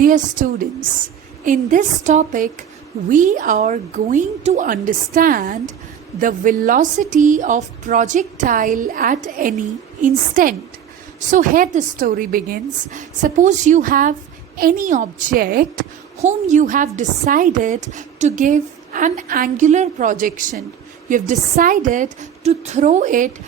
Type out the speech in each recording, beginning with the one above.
Dear students, in this topic, we are going to understand the velocity of projectile at any instant. So here the story begins. Suppose you have any object whom you have decided to give an angular projection. You have decided to throw it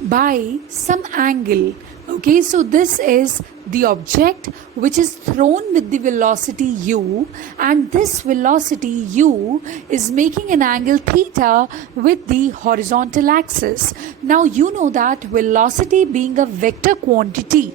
by some angle. Okay, so this is the object which is thrown with the velocity u, and this velocity u is making an angle theta with the horizontal axis. Now you know that velocity, being a vector quantity,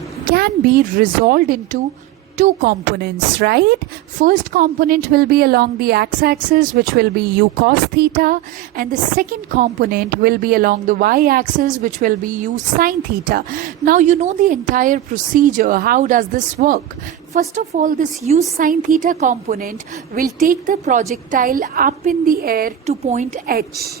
can be resolved into two components, right? First component will be along the x-axis, which will be u cos theta, and the second component will be along the y-axis, which will be u sin theta. Now you know the entire procedure. How does this work? First of all, this u sin theta component will take the projectile up in the air to point H.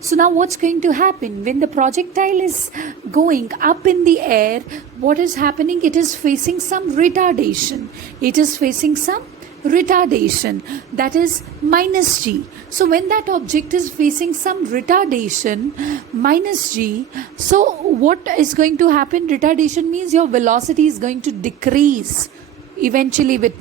So now what's going to happen? When the projectile is going up in the air, what is happening? It is facing some retardation. It is facing some retardation, that is minus g. So when that object is facing some retardation, minus g, so what is going to happen? Retardation means your velocity is going to decrease eventually with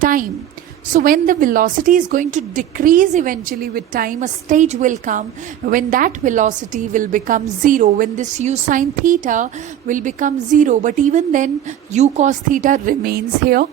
time. So when the velocity is going to decrease eventually with time, a stage will come when that velocity will become zero, when this u sin theta will become zero. But even then, u cos theta remains here,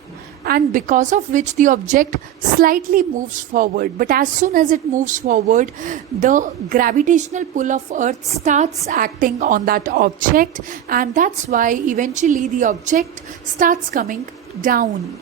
and because of which the object slightly moves forward. But as soon as it moves forward, the gravitational pull of Earth starts acting on that object, and that's why eventually the object starts coming down.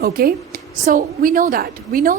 Okay, so we know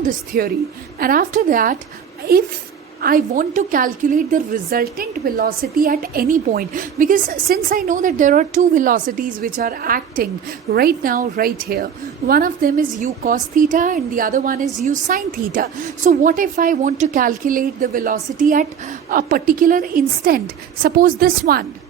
this theory. And after that, if I want to calculate the resultant velocity at any point, because since I know that there are two velocities which are acting right now, right here, one of them is u cos theta and the other one is u sin theta. So what if I want to calculate the velocity at a particular instant? Suppose this one.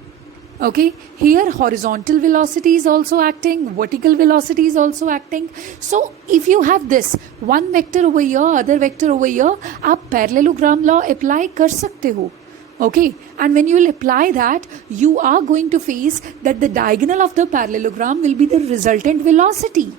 Okay, here horizontal velocity is also acting, vertical velocity is also acting. So if you have this one vector over here, other vector over here, आप parallelogram law apply कर सकते हो. Okay, and when you will apply that, you are going to face that the diagonal of the parallelogram will be the resultant velocity.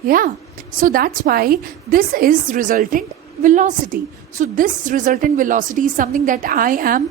Yeah, so that's why this is resultant velocity. So this resultant velocity is something that I am,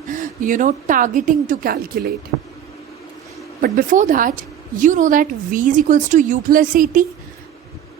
targeting to calculate. But before that, you know that v is equals to u plus at,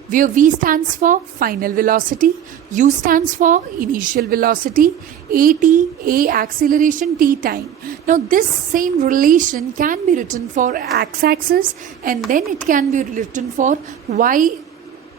where v stands for final velocity, u stands for initial velocity, at, a acceleration, t time. Now this same relation can be written for x-axis, and then it can be written for y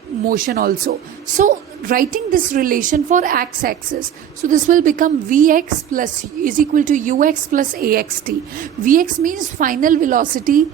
motion also. So writing this relation for x-axis, so this will become vx plus is equal to ux plus axt. Vx means final velocity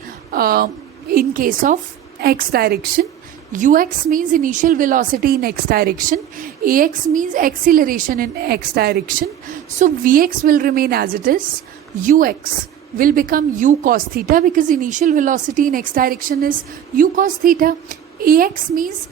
in case of x direction, ux means initial velocity in x direction, ax means acceleration in x direction. So vx will remain as it is, ux will become u cos theta because initial velocity in x direction is u cos theta. Ax means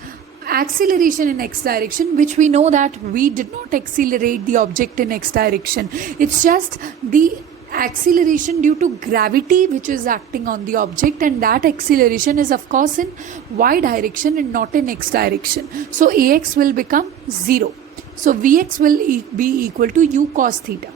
acceleration in x direction, which we know that we did not accelerate the object in x direction. It's just the acceleration due to gravity which is acting on the object, and that acceleration is of course in y direction and not in x direction. So ax will become 0. So vx will be equal to u cos theta.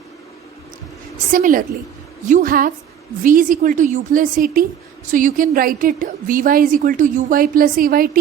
Similarly, you have v is equal to u plus at, so you can write it vy is equal to uy plus ayt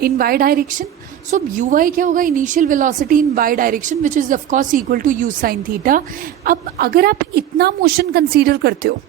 in y direction. So uy क्या होगा? Initial velocity in y direction, which is of course equal to u sin theta. अब अगर आप इतना motion consider करते हो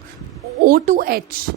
O to H,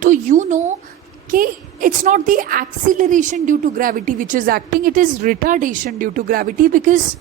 तो you know कि it's not the acceleration due to gravity which is acting, it is retardation due to gravity, because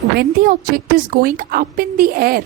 when the object is going up in the air,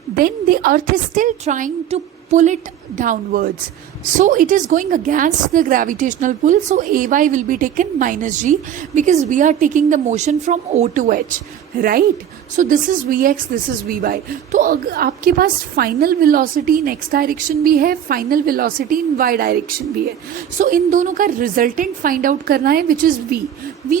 then the earth is still trying to pull it downwards. So it is going against the gravitational pull. So AY will be taken minus G because we are taking the motion from O to H, right? So this is Vx, this is Vy. तो आपके पास final velocity in X direction भी है, final velocity in Y direction भी है. सो इन दोनों का resultant find out करना है, which is v. We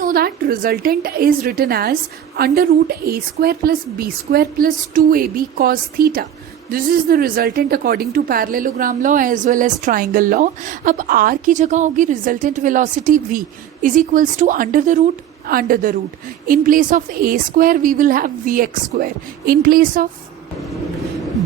know that resultant is written as under root a square plus b square plus 2ab cos theta. This is the resultant according to parallelogram law as well as triangle law. अब r की जगह होगी resultant velocity v is equals to under the root. In place of a square we will have vx square. In place of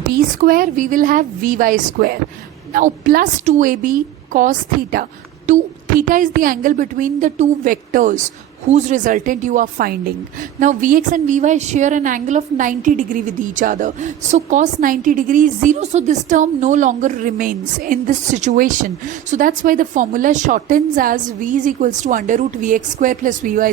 b square we will have vy square. Now plus 2ab cos theta. Theta is the angle between the two vectors whose resultant you are finding. Now Vx and Vy share an angle of 90 degree with each other. So cos 90 degree is 0. So this term no longer remains in this situation. So that's why the formula shortens as V is equals to under root Vx square plus Vy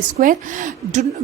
square.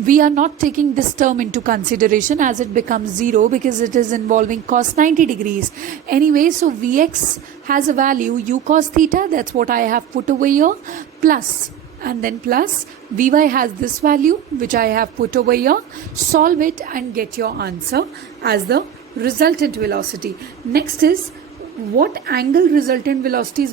We are not taking this term into consideration as it becomes 0 because it is involving cos 90 degrees. Anyway, so Vx has a value u cos theta. That's what I have put over here. Plus and then plus Vy has this value which I have put over here. Solve it and get your answer as the resultant velocity. Next is what angle resultant velocity is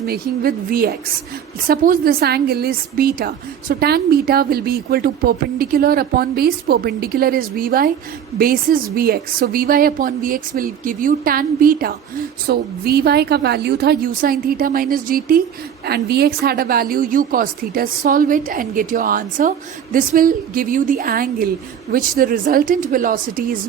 making with Vx. Suppose this angle is beta. So tan beta will be equal to perpendicular upon base. Perpendicular is Vy, base is Vx. So Vy upon Vx will give you tan beta. So Vy का value था u sin theta minus gt and Vx had a value u cos theta. Solve it and get your answer. This will give you the angle which the resultant velocity is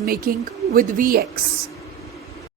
making with Vx.